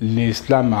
L'islam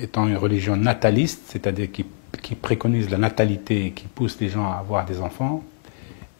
étant une religion nataliste, c'est-à-dire qui préconise la natalité et qui pousse les gens à avoir des enfants,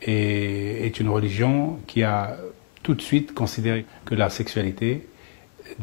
est une religion qui a tout de suite considéré que la sexualité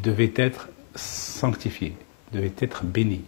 devait être sanctifiée, devait être bénie.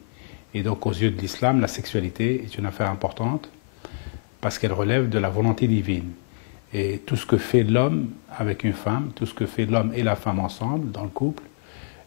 Et donc aux yeux de l'islam, la sexualité est une affaire importante parce qu'elle relève de la volonté divine. Et tout ce que fait l'homme avec une femme, tout ce que fait l'homme et la femme ensemble dans le couple,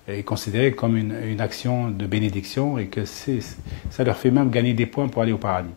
est considéré comme une action de bénédiction et que ça leur fait même gagner des points pour aller au paradis.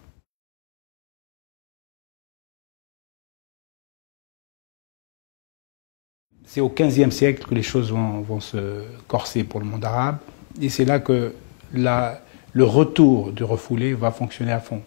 C'est au XVe siècle que les choses vont se corser pour le monde arabe et c'est là que le retour du refoulé va fonctionner à fond.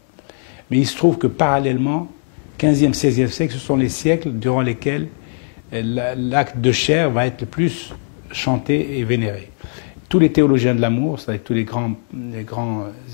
Mais il se trouve que parallèlement, XVe, XVIe siècle, ce sont les siècles durant lesquels l'acte de chair va être le plus chanté et vénéré. Tous les théologiens de l'amour, c'est-à-dire tous les grands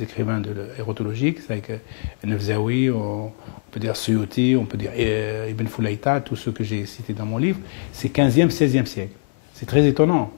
écrivains érotologiques, c'est-à-dire Nefzaoui, on peut dire Suyuti, on peut dire Ibn Fulaita, tous ceux que j'ai cités dans mon livre, c'est 15e, 16e siècle. C'est très étonnant.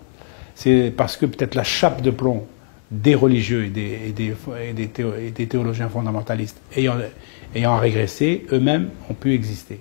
C'est parce que peut-être la chape de plomb des religieux et des théologiens fondamentalistes ayant régressé, eux-mêmes ont pu exister.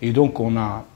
Et donc on a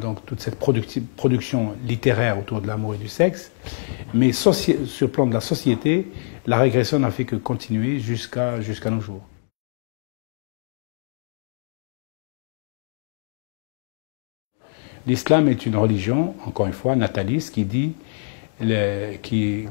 donc toute cette production littéraire autour de l'amour et du sexe, mais sur le plan de la société, la régression n'a fait que continuer jusqu'à nos jours. L'islam est une religion, encore une fois, nataliste, qui dit, qui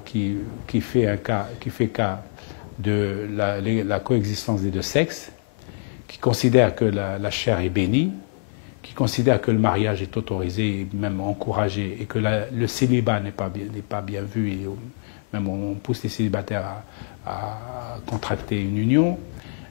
fait cas de la coexistence des deux sexes, qui considère que la chair est bénie, qui considère que le mariage est autorisé, même encouragé, et que le célibat n'est pas bien vu, et même on pousse les célibataires à contracter une union.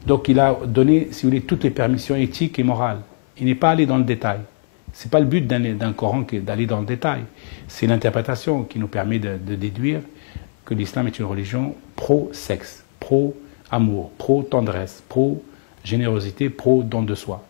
Donc il a donné, si vous voulez, toutes les permissions éthiques et morales. Il n'est pas allé dans le détail. Ce n'est pas le but d'un Coran d'aller dans le détail. C'est l'interprétation qui nous permet de déduire que l'islam est une religion pro-sexe, pro-amour, pro-tendresse, pro-générosité, pro-don de soi.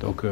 Donc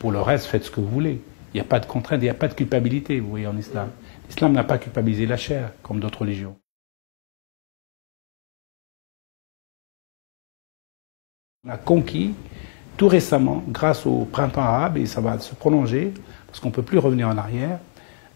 pour le reste, faites ce que vous voulez. Il n'y a pas de contrainte, il n'y a pas de culpabilité, vous voyez, en islam. L'islam n'a pas culpabilisé la chair, comme d'autres religions. On a conquis tout récemment, grâce au printemps arabe, et ça va se prolonger, parce qu'on ne peut plus revenir en arrière,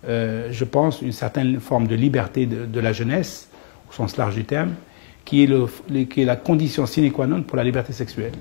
je pense, une certaine forme de liberté de la jeunesse, au sens large du terme, qui est la condition sine qua non pour la liberté sexuelle.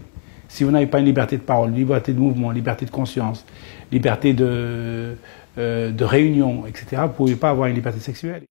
Si vous n'avez pas une liberté de parole, liberté de mouvement, liberté de conscience, liberté de réunion, etc., vous ne pouvez pas avoir une liberté sexuelle.